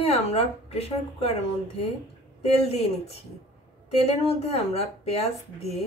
প্রথমে আমরা প্রেসার কুকারের মধ্যে তেল দিয়ে নিচ্ছি। তেলের মধ্যে আমরা পেঁয়াজ দিয়ে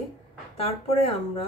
তারপরে আমরা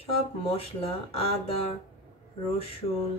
সব মশলা আদা, রসুন,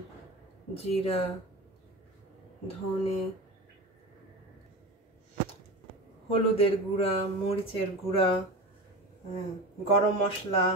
জিরা, ধনে, হলুদের গুঁড়া, মরিচের গুঁড়া, গরম মশলা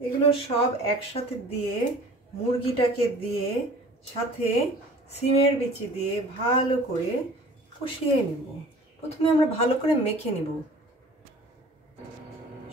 এগুলো সব একসাথে দিয়ে মুরগিটাকে দিয়ে সাথে সিমের বিচি দিয়ে ভালো করে কষিয়ে নেব। প্রথমে আমরা ভালো করে মেখে নেব।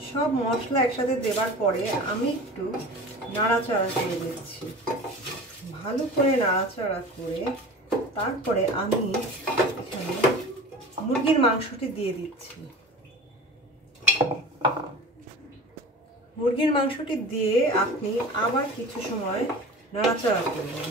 সব মশলা একসাথে দেওয়ার পরে আমি একটু নাড়াচাড়া করে দিচ্ছি। ভালো করে নাড়াচাড়া করে তারপরে আমি এখানে মুরগির মাংসটি দিয়ে দিচ্ছি। মুরগির মাংসটি দিয়ে আপনি আবার কিছু সময় নাড়াচাড়া করবেন।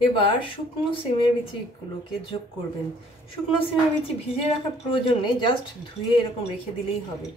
এবার শুকনো সিমের বিচিগুলোকে যোগ করবেন। শুকনো সিমের বিচি ভিজিয়ে রাখার প্রয়োজন নেই, জাস্ট ধুয়ে এরকম রেখে দিলেই হবে,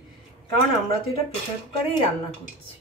কারণ আমরা তো এটা প্রেসার কুকারেই রান্না করছি।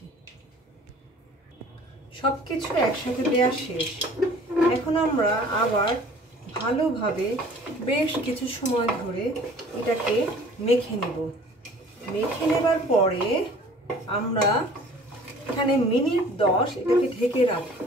সব কিছু একসাথে দেওয়া শেষ। এখন আমরা আবার ভালোভাবে বেশ কিছু সময় ধরে এটাকে মেখে নেব। মেখে নেবার পরে আমরা এখানে মিনিট 10 এটাকে ঢেকে রাখবো।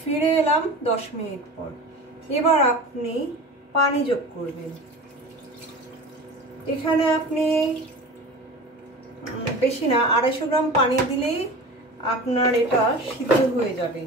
ফিরে এলাম 10 মিনিট পর। এবার আপনি পানি যোগ করবেন। এখানে আপনি বেশি না 250 গ্রাম পানি দিলেই আপনার এটা সিদ্ধ হয়ে যাবে।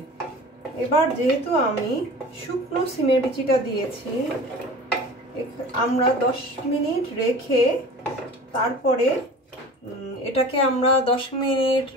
এবার যেহেতু আমি শুকনো সিমের বিচিটা দিয়েছি, আমরা 10 মিনিট রেখে তারপরে এটাকে আমরা 10 মিনিট,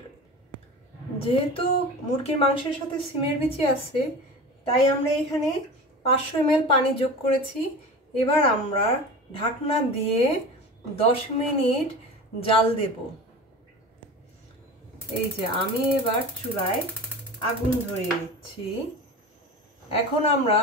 যেহেতু মুরগির মাংসের সাথে সিমের বিচি আছে তাই আমরা এখানে 500 ml পানি যোগ করেছি। এবার আমরা ঢাকনা দিয়ে 10 মিনিট জাল দেব। এই যে আমি এবার চুলায় আগুন ধরিয়ে দিচ্ছি। এখন আমরা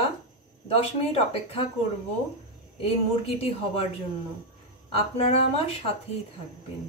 10 মিনিট অপেক্ষা করব এই মুরগিটি হবার জন্য। আপনারা আমার সাথেই থাকবেন।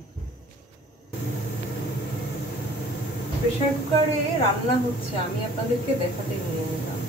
প্রেসার কুকারে রান্না হচ্ছে, আমি আপনাদেরকে দেখাতে নিয়ে নিলাম।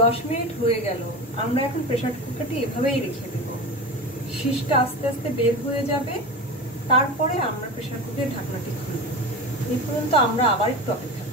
দশ মিনিট হয়ে গেল। আমরা এখন প্রেসার কুকারটি এভাবেই রেখে দেব। শীষটা আস্তে আস্তে বের হয়ে যাবে, তারপরে আমরা প্রেসার কুকারের ঢাকনাটি খুলব। এই পর্যন্ত আমরা আবার একটু অপেক্ষা করি।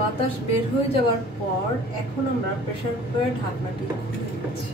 বাতাস বের হয়ে যাওয়ার পর এখন আমরা প্রেসার কুকারের ঢাকনাটি খুলে দিচ্ছি।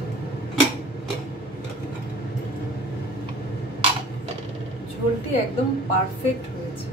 ঝোলটি একদম পারফেক্ট হয়েছে।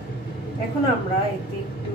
এখন আমরা এতে একটু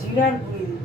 জিরার গুঁড়ি দিব।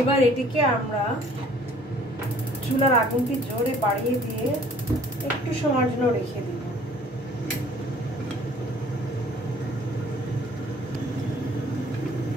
এবার এটিকে আমরা চুলার আগুনটি জোরে বাড়িয়ে দিয়ে একটু সময়ের জন্য রেখে দিব।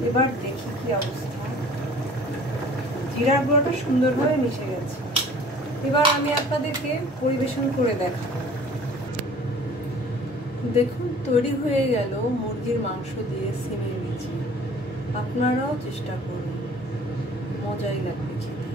এবার দেখি কি অবস্থা। জিরার গুঁড়োটা সুন্দরভাবে মিশে গেছে। এবার আমি আপনাদেরকে পরিবেশন করে দেখাবো। দেখুন তৈরি হয়ে গেল মুরগির মাংস দিয়ে সিমের বিচি। আপনারাও চেষ্টা করুন, মজাই লাগবে খেতে।